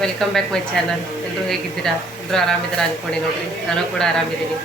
Welcome back my channel. ಎಲ್ಲರೂ ಹೇಗಿದ್ದೀರಾ? ಎಲ್ಲರೂ ಆರಾಮಿದ್ದೀರಾ ಅಂದ್ಕೊಂಡು ನೋಡಿರಿ, ನಾನು ಕೂಡ ಆರಾಮಿದ್ದೀನಿ.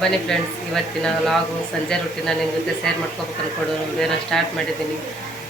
ಬನ್ನಿ ಫ್ರೆಂಡ್ಸ್, ಇವತ್ತಿನ ಲಾಗು ಸಂಜೆ ರೊಟ್ಟಿನ ನಿಮ್ಮ ಜೊತೆ ಶೇರ್ ಮಾಡ್ಕೋಬೇಕು ಅಂದ್ಕೊಂಡು ವಿಡಿಯೋನ ಸ್ಟಾರ್ಟ್ ಮಾಡಿದ್ದೀನಿ.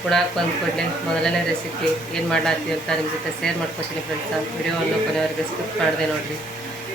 ಉಣಾಕ್ ಬಂದು ಕೂಡಲೇ ಮೊದಲನೇ ರೆಸಿಪಿ ಏನು ಮಾಡ್ಲಾತ್ತೀವಿ ಅಂತ ನಿಮ್ಮ ಜೊತೆ ಶೇರ್ ಮಾಡ್ಕೊತೀನಿ ಫ್ರೆಂಡ್ಸ್. ವಿಡಿಯೋವನ್ನು ಕೊನೆಯವರೆಗೆ ಸ್ಕಿಪ್ ಮಾಡಿದೆ ನೋಡಿರಿ.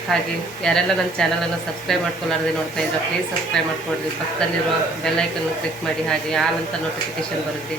ಹಾಗೆ ಯಾರೆಲ್ಲ ನನ್ನ ಚಾನಲನ್ನು ಸಬ್ಸ್ಕ್ರೈಬ್ ಮಾಡ್ಕೊಳ್ಳಾರ್ದೆ ನೋಡ್ತಾ ಇದ್ರೆ ಪ್ಲೀಸ್ ಸಬ್ಸ್ಕ್ರೈಬ್ ಮಾಡ್ಕೊಳ್ರಿ. ಪಕ್ಕದಲ್ಲಿರುವ ಬೆಲ್ಲೈಕನ್ನು ಕ್ಲಿಕ್ ಮಾಡಿ, ಹಾಗೆ ಆಲ್ ಅಂತ ನೋಟಿಫಿಕೇಷನ್ ಬರುತ್ತೆ.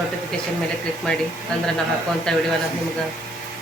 ನೋಟಿಫಿಕೇಷನ್ ಮೇಲೆ ಕ್ಲಿಕ್ ಮಾಡಿ, ಅಂದ್ರೆ ನಾವು ಹಾಕುವಂಥ ವಿಡಿಯೋನ ನಿಮ್ಗೆ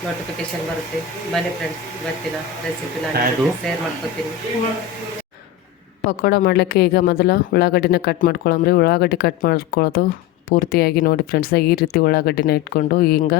ನೋಟಿಫಿಕೇಶನ್ ಬರುತ್ತೆ. ಬನ್ನಿ ಫ್ರೆಂಡ್ಸ್, ಇವತ್ತಿನ ರೆಸಿಪಿನ ಶೇರ್ ಮಾಡ್ಕೊತೀನಿ. ಪಕೋಡ ಮಾಡಲಿಕ್ಕೆ ಈಗ ಮೊದಲು ಉಳ್ಳಾಗಡ್ಡಿನ ಕಟ್ ಮಾಡ್ಕೊಳ್ಳಮ್ರಿ. ಉಳ್ಳಾಗಡ್ಡಿ ಕಟ್ ಮಾಡ್ಕೊಳ್ಳೋದು ಪೂರ್ತಿಯಾಗಿ ನೋಡಿ ಫ್ರೆಂಡ್ಸ್. ಈ ರೀತಿ ಉಳ್ಳಾಗಡ್ಡಿನ ಇಟ್ಕೊಂಡು ಹಿಂಗೆ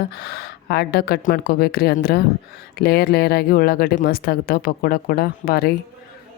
ಅಡ್ಡ ಕಟ್ ಮಾಡ್ಕೋಬೇಕ್ರಿ. ಅಂದ್ರೆ ಲೇಯರ್ ಆಗಿ ಉಳ್ಳಾಗಡ್ಡಿ ಮಸ್ತ್ ಆಗ್ತಾವೆ. ಪಕೋಡ ಕೂಡ ಭಾರಿ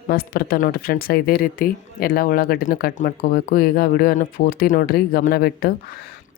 ಮಸ್ತ್ ಬರ್ತಾವೆ ನೋಡಿರಿ ಫ್ರೆಂಡ್ಸ. ಇದೇ ರೀತಿ ಎಲ್ಲ ಉಳ್ಳಾಗಡ್ಡಿನ ಕಟ್ ಮಾಡ್ಕೋಬೇಕು. ಈಗ ವಿಡಿಯೋನ ಪೂರ್ತಿ ನೋಡಿರಿ ಗಮನ ಬಿಟ್ಟು.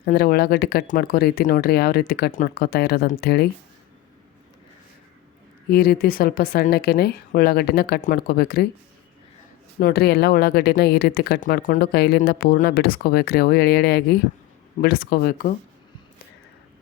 ಅಂದರೆ ಉಳ್ಳಾಗಡ್ಡಿ ಕಟ್ ಮಾಡ್ಕೋ ರೀತಿ ನೋಡಿರಿ, ಯಾವ ರೀತಿ ಕಟ್ ಮಾಡ್ಕೋತಾ ಇರೋದಂಥೇಳಿ. ಈ ರೀತಿ ಸ್ವಲ್ಪ ಸಣ್ಣಕ್ಕೆ ಉಳ್ಳಾಗಡ್ಡಿನ ಕಟ್ ಮಾಡ್ಕೋಬೇಕ್ರಿ. ನೋಡಿರಿ, ಎಲ್ಲ ಉಳ್ಳಾಗಡ್ಡಿನ ಈ ರೀತಿ ಕಟ್ ಮಾಡಿಕೊಂಡು ಕೈಲಿಂದ ಪೂರ್ಣ ಬಿಡಿಸ್ಕೋಬೇಕ್ರಿ. ಅವು ಎಳೆಯಾಗಿ ಬಿಡಿಸ್ಕೋಬೇಕು.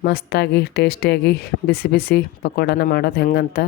ಮಸ್ತಾಗಿ ಟೇಸ್ಟಿಯಾಗಿ ಬಿಸಿ ಬಿಸಿ ಪಕೋಡನ ಮಾಡೋದು ಹೆಂಗಂತ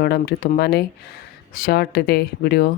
ನೋಡಮ್ರಿ. ತುಂಬಾ ಶಾರ್ಟ್ ಇದೆ ವಿಡಿಯೋ,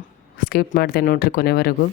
ಸ್ಕಿಪ್ ಮಾಡಿದೆ ನೋಡಿರಿ ಕೊನೆವರೆಗೂ.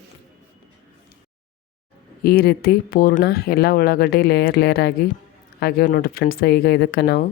ಈ ರೀತಿ ಪೂರ್ಣ ಎಲ್ಲ ಉಳ್ಳಾಗಡ್ಡಿ ಲೇಯರ್ ಆಗಿ ಆಗ್ಯಾವ ನೋಡಿರಿ ಫ್ರೆಂಡ್ಸ್. ಈಗ ಇದಕ್ಕೆ ನಾವು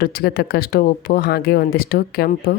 ರುಚಿಗೆ ತಕ್ಕಷ್ಟು ಉಪ್ಪು, ಹಾಗೆ ಒಂದಿಷ್ಟು ಕೆಂಪು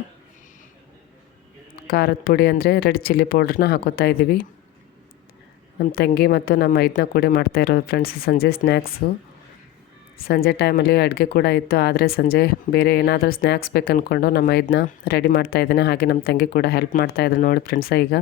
ಖಾರದ ಪುಡಿ ಅಂದರೆ ರೆಡ್ ಚಿಲ್ಲಿ ಪೌಡ್ರನ್ನ ಹಾಕೋತಾ ಇದ್ದೀವಿ. ನಮ್ಮ ತಂಗಿ ಮತ್ತು ನಮ್ಮ ಮೈದನ ಕೂಡಿ ಮಾಡ್ತಾ ಇರೋದು ಫ್ರೆಂಡ್ಸ್. ಸಂಜೆ ಸ್ನ್ಯಾಕ್ಸು, ಸಂಜೆ ಟೈಮಲ್ಲಿ ಅಡುಗೆ ಕೂಡ ಇತ್ತು. ಆದರೆ ಸಂಜೆ ಬೇರೆ ಏನಾದರೂ ಸ್ನ್ಯಾಕ್ಸ್ ಬೇಕಂದ್ಕೊಂಡು ನಮ್ಮ ಮೈದನ ರೆಡಿ ಮಾಡ್ತಾಯಿದ್ದೇನೆ. ಹಾಗೆ ನಮ್ಮ ತಂಗಿ ಕೂಡ ಹೆಲ್ಪ್ ಮಾಡ್ತಾಯಿದ್ರು ನೋಡಿ ಫ್ರೆಂಡ್ಸ. ಈಗ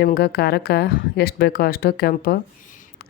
ನಿಮ್ಗೆ ಖಾರಕ್ಕೆ ಎಷ್ಟು ಬೇಕೋ ಅಷ್ಟು ಕೆಂಪು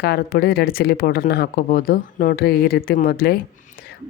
ಖಾರದ ಪುಡಿ, ರೆಡ್ ಚಿಲ್ಲಿ ಪೌಡ್ರನ್ನ ಹಾಕ್ಕೋಬೋದು ನೋಡಿರಿ. ಈ ರೀತಿ ಮೊದಲೇ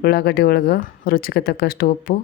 ಉಳ್ಳಾಗಡ್ಡಿ ಒಳಗೆ ರುಚಿಗೆ ತಕ್ಕಷ್ಟು ಉಪ್ಪು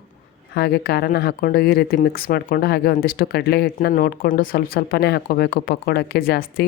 ಹಾಗೆ ಖಾರನ ಹಾಕ್ಕೊಂಡು ಈ ರೀತಿ ಮಿಕ್ಸ್ ಮಾಡಿಕೊಂಡು, ಹಾಗೆ ಒಂದಿಷ್ಟು ಕಡಲೆ ಹಿಟ್ಟನ್ನ ನೋಡಿಕೊಂಡು ಸ್ವಲ್ಪನೇ ಹಾಕ್ಕೋಬೇಕು ಪಕೋಡಕ್ಕೆ. ಜಾಸ್ತಿ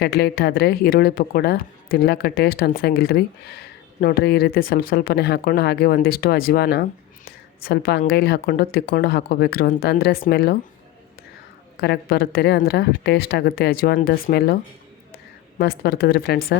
ಕಡಲೆ ಹಿಟ್ಟು ಆದರೆ ಈರುಳ್ಳಿ ಪಕೋಡ ತಿನ್ಲಕ್ಕೆ ಟೇಸ್ಟ್ ಅನ್ಸಂಗಿಲ್ಲ ರೀ ನೋಡಿರಿ. ಈ ರೀತಿ ಸ್ವಲ್ಪನೇ ಹಾಕ್ಕೊಂಡು, ಹಾಗೆ ಒಂದಿಷ್ಟು ಅಜ್ವಾನ ಸ್ವಲ್ಪ ಅಂಗೈಲಿ ಹಾಕ್ಕೊಂಡು ತಿಕ್ಕೊಂಡು ಹಾಕ್ಕೋಬೇಕ್ರಿ. ಅಂದರೆ ಸ್ಮೆಲ್ಲು ಕರೆಕ್ಟ್ ಬರುತ್ತೆ ರೀ, ಅಂದ್ರೆ ಟೇಸ್ಟ್ ಆಗುತ್ತೆ. ಅಜ್ವಾನದ ಸ್ಮೆಲ್ಲು ಮಸ್ತ್ ಬರ್ತದೆ ರೀ ಫ್ರೆಂಡ್ಸ.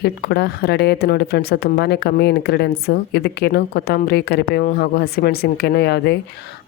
ಹಿಟ್ಟು ಕೂಡ ರೆಡಿ ಆಯಿತು ನೋಡಿ ಫ್ರೆಂಡ್ಸ್. ತುಂಬಾ ಕಮ್ಮಿ ಇಂಗ್ರೀಡಿಯೆಂಟ್ಸು. ಇದಕ್ಕೇನು ಕೊತ್ತಂಬರಿ, ಕರಿಬೇವು ಹಾಗೂ ಹಸಿಮೆಣ್ಸಿನ್ಕಾಯಿನೂ ಯಾವುದೇ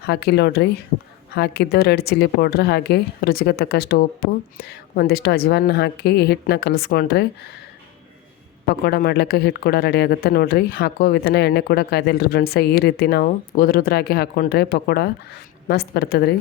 ಹಾಕಿಲ್ಲ ನೋಡ್ರಿ. ಹಾಕಿದ್ದು ರೆಡ್ ಚಿಲ್ಲಿ ಪೌಡ್ರ್, ಹಾಗೆ ರುಚಿಗೆ ತಕ್ಕಷ್ಟು ಉಪ್ಪು, ಒಂದಿಷ್ಟು ಅಜ್ವಾನ ಹಾಕಿ ಈ ಹಿಟ್ಟನ್ನ ಕಲಿಸ್ಕೊಂಡ್ರೆ ಪಕೋಡ ಮಾಡ್ಲಿಕ್ಕೆ ಹಿಟ್ಟು ಕೂಡ ರೆಡಿ ಆಗುತ್ತೆ ನೋಡಿರಿ. ಹಾಕೋ ವಿಧಾನ ಎಣ್ಣೆ ಕೂಡ ಕಾಯ್ದಿಲ್ಲ ರೀ ಫ್ರೆಂಡ್ಸ. ಈ ರೀತಿ ನಾವು ಉದುರುದ್ರಾಗಿ ಹಾಕ್ಕೊಂಡ್ರೆ ಪಕೋಡ ಮಸ್ತ್ ಬರ್ತದೆ ರೀ.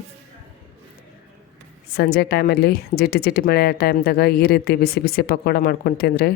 ಸಂಜೆ ಟೈಮಲ್ಲಿ ಜಿಟಿ ಮಳೆ ಟೈಮ್ದಾಗ ಈ ರೀತಿ ಬಿಸಿ ಬಿಸಿ ಪಕೋಡ ಮಾಡ್ಕೊಂಡು ತಿಂದರೆ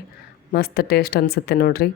ಮಸ್ತ್ ಟೇಸ್ಟ್ ಅನಿಸುತ್ತೆ ನೋಡಿರಿ.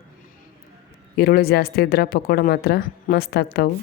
ಈರುಳ್ಳಿ ಜಾಸ್ತಿ ಇದ್ರೆ ಪಕೋಡ ಮಾತ್ರ ಮಸ್ತ್ ಆಗ್ತಾವೆ.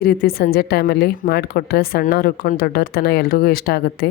ಈ ರೀತಿ ಸಂಜೆ ಟೈಮಲ್ಲಿ ಮಾಡಿಕೊಟ್ರೆ ಸಣ್ಣವ್ರು ಇಟ್ಕೊಂಡು ದೊಡ್ಡವ್ರ ತನಕ ಎಲ್ರಿಗೂ ಇಷ್ಟ ಆಗುತ್ತೆ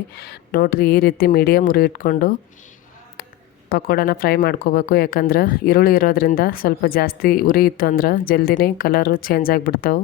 ನೋಡಿರಿ. ಈ ರೀತಿ ಮೀಡಿಯಮ್ ಉರಿ ಇಟ್ಕೊಂಡು ಪಕೋಡನ ಫ್ರೈ ಮಾಡ್ಕೋಬೇಕು. ಯಾಕಂದ್ರೆ ಈರುಳ್ಳಿ ಇರೋದ್ರಿಂದ ಸ್ವಲ್ಪ ಜಾಸ್ತಿ ಉರಿ ಇತ್ತು ಅಂದ್ರೆ ಜಲ್ದಿನೇ ಕಲರು ಚೇಂಜ್ ಆಗಿಬಿಡ್ತಾವೆ.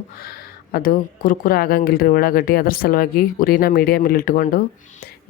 ಅದು ಕುರುಕುರು ಆಗಂಗಿಲ್ಲ ರೀ ಉಳ್ಳಾಗಡ್ಡಿ. ಅದ್ರ ಸಲುವಾಗಿ ಉರಿನ ಮೀಡಿಯಮಲ್ಲಿ ಇಟ್ಕೊಂಡು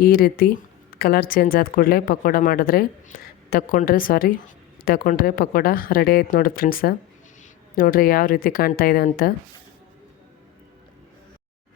ಈ ರೀತಿ ಕಲರ್ ಚೇಂಜ್ ಆದ ಕೂಡಲೇ ಪಕೋಡ ಮಾಡಿದ್ರೆ ತಗೊಂಡ್ರೆ ಪಕೋಡ ರೆಡಿ ಆಯ್ತು ನೋಡಿ ಫ್ರೆಂಡ್ಸ. ನೋಡಿರಿ ಯಾವ ರೀತಿ ಕಾಣ್ತಾ ಇದೆ ಅಂತ.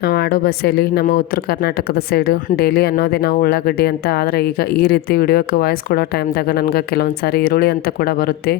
ನಾವು ಆಡೋ ಭಾಷೆಯಲ್ಲಿ ನಮ್ಮ ಉತ್ತರ ಕರ್ನಾಟಕದ ಸೈಡು ಡೈಲಿ ಅನ್ನೋದೇ ನಾವು ಉಳ್ಳಾಗಡ್ಡಿ ಅಂತ. ಆದರೆ ಈಗ ಈ ರೀತಿ ವಿಡಿಯೋಕ್ಕೆ ವಾಯ್ಸ್ ಕೊಡೋ ಟೈಮ್ದಾಗ ನನಗೆ ಕೆಲವೊಂದು ಸಾರಿ ಈರುಳ್ಳಿ ಅಂತ ಕೂಡ ಬರುತ್ತೆ.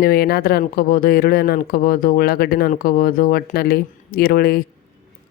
ನೀವು ಏನಾದರೂ ಅನ್ಕೋಬೋದು, ಈರುಳ್ಳಿಯನ್ನು ಅನ್ಕೋಬೋದು, ಉಳ್ಳಾಗಡ್ಡಿನೂ ಅನ್ಕೋಬೋದು. ಒಟ್ಟಿನಲ್ಲಿ ಈರುಳ್ಳಿ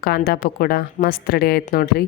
ಕಾಂದ ಪಕೋಡ ಮಸ್ತ್ ರೆಡಿ ಆಯ್ತು ನೋಡಿರಿ.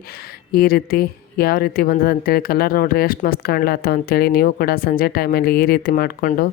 ಈ ರೀತಿ ಯಾವ ರೀತಿ ಬಂದದ ಅಂತೇಳಿ ಕಲರ್ ನೋಡಿರಿ ಎಷ್ಟು ಮಸ್ತ್ ಕಾಣ್ಲತ್ತಾವ ಅಂತೇಳಿ. ನೀವು ಕೂಡ ಸಂಜೆ ಟೈಮಲ್ಲಿ ಈ ರೀತಿ ಮಾಡಿಕೊಂಡು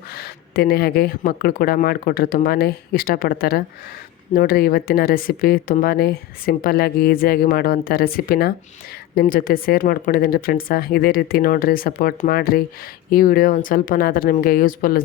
ತಿನ್ನಿ. ಹಾಗೆ ಮಕ್ಕಳು ಕೂಡ ಮಾಡಿಕೊಟ್ರೆ ತುಂಬಾ ಇಷ್ಟಪಡ್ತಾರೆ ನೋಡಿರಿ. ಇವತ್ತಿನ ರೆಸಿಪಿ ತುಂಬಾ ಸಿಂಪಲ್ಲಾಗಿ ಈಸಿಯಾಗಿ ಮಾಡುವಂಥ ರೆಸಿಪಿನ ನಿಮ್ಮ ಜೊತೆ ಶೇರ್ ಮಾಡ್ಕೊಂಡಿದ್ದೀನಿ ಫ್ರೆಂಡ್ಸ. ಇದೇ ರೀತಿ ನೋಡಿರಿ, ಸಪೋರ್ಟ್ ಮಾಡಿರಿ. ಈ ವಿಡಿಯೋ ಒಂದು ಸ್ವಲ್ಪನಾದರೂ ನಿಮಗೆ ಯೂಸ್ಫುಲ್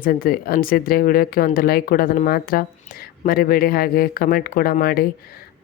ಅನಿಸಿದರೆ ವಿಡಿಯೋಕ್ಕೆ ಒಂದು ಲೈಕ್ ಕೊಡೋದನ್ನು ಮಾತ್ರ ಮರಿಬೇಡಿ. ಹಾಗೆ ಕಮೆಂಟ್ ಕೂಡ ಮಾಡಿ.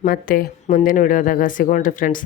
ಮತ್ತು ಮುಂದಿನ ವಿಡಿಯೋದಾಗ ಸಿಗೋಣ್ರಿ ಫ್ರೆಂಡ್ಸ.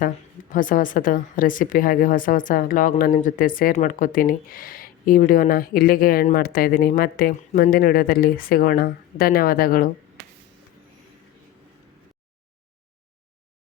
ಹೊಸದು ರೆಸಿಪಿ ಹಾಗೆ ಹೊಸ ವ್ಲಾಗ್ನ ನಿಮ್ಮ ಜೊತೆ ಶೇರ್ ಮಾಡ್ಕೋತೀನಿ. ಈ ವಿಡಿಯೋನ ಇಲ್ಲಿಗೆ ಎಂಡ್ ಮಾಡ್ತಾಯಿದ್ದೀನಿ. ಮತ್ತು ಮುಂದಿನ ವಿಡಿಯೋದಲ್ಲಿ ಸಿಗೋಣ. ಧನ್ಯವಾದಗಳು.